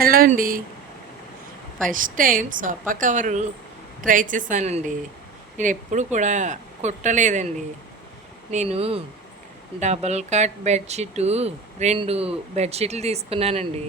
Hello అండి. First time sofa cover try చేశానండి. నేను ఎప్పుడు కూడా కుట్టలేదండి. నేను డబల్ కాట్ బెడ్షీటు 2 బెడ్షీట్లు తీసుకున్నానండి.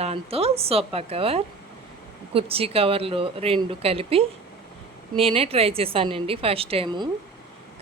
దాంతో సోఫా కవర్, కుర్చీ కవర్లు 2 కలిపి నేనే ట్రై చేశానండి ఫస్ట్ టైము.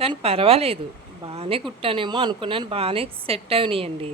కానీ పర్వాలేదు, బాగానే కుట్టానేమో అనుకున్నాను, బాగానే సెట్ అయినాయండి.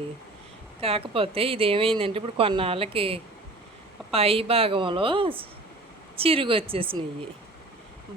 కాకపోతే ఇదేమైందంటే ఇప్పుడు కొన్నాళ్ళకి పై భాగంలో చిరుగు వచ్చేసినాయి.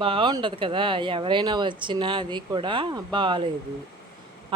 బాగుండదు కదా, ఎవరైనా వచ్చినా అది కూడా బాగాలేదు.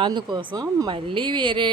అందుకోసం మళ్ళీ వేరే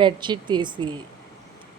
బెడ్షీట్ తీసి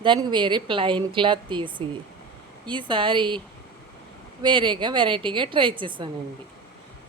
దానికి వేరే ప్లెయిన్ క్లాత్ తీసి ఈసారి వేరేగా వెరైటీగా ట్రై చేశానండి.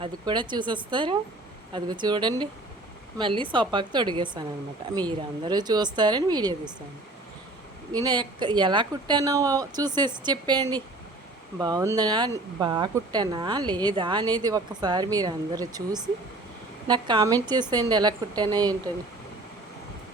అది కూడా చూసేస్తారా? అదిగో చూడండి, మళ్ళీ సోఫాకి తొడిగేస్తాను అనమాట. మీరు అందరూ చూస్తారని వీడియో తీస్తాను. నేను ఎలా కుట్టానో చూసేసి చెప్పేయండి. బాగుందా, బాగా కుట్టానా లేదా అనేది ఒక్కసారి మీరు అందరూ చూసి నాకు కామెంట్ చేసేయండి, ఎలా కుట్టానా ఏంటని.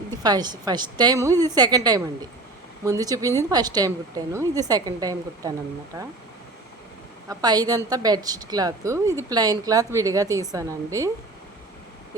ఇది ఫస్ట్ టైము, ఇది సెకండ్ టైం అండి. ముందు చూపించింది ఫస్ట్ టైం కుట్టాను, ఇది సెకండ్ టైం కుట్టాను అనమాట. ఆ పైదంతా బెడ్షీట్ క్లాత్, ఇది ప్లెయిన్ క్లాత్ విడిగా తీసానండి.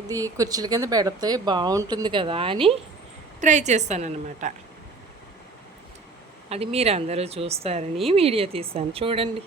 ఇది కుర్చీల కింద పెడితే బాగుంటుంది కదా అని ట్రై చేస్తానన్నమాట. అది మీరు అందరూ చూస్తారని వీడియో తీస్తాను, చూడండి.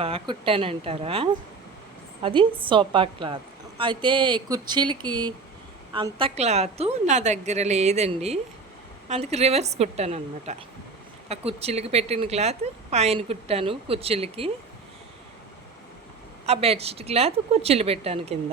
బాగా కుట్టానంటారా? అది సోఫా క్లాత్. అయితే కుర్చీలకి అంత క్లాత్ నా దగ్గర లేదండి, అందుకు రివర్స్ కుట్టాను అనమాట. ఆ కుర్చీలకి పెట్టిన క్లాత్ పైన కుట్టాను కుర్చీలకి, ఆ బెడ్షీట్ క్లాత్ కుర్చీలు పెట్టాను కింద.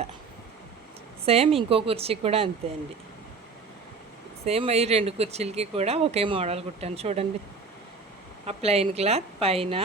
సేమ్ ఇంకో కుర్చీ కూడా అంతే అండి. సేమ్ ఈ 2 కుర్చీలకి కూడా ఒకే మోడల్ కుట్టాను, చూడండి. ఆ ప్లెయిన్ క్లాత్ పైన,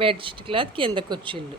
బెడ్షీట్ క్లాత్ కింద కుర్చీలు.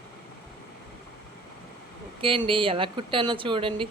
ఓకే అండి, ఎలా కుట్టానో చూడండి.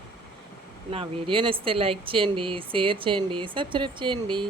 నా వీడియో నచ్చితే లైక్ చేయండి, షేర్ చేయండి, సబ్స్క్రైబ్ చేయండి.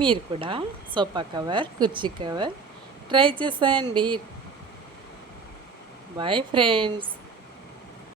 మీరు కూడా సోఫా కవర్, కుర్చీ కవర్ ట్రై చేసేయండి. Bye friends.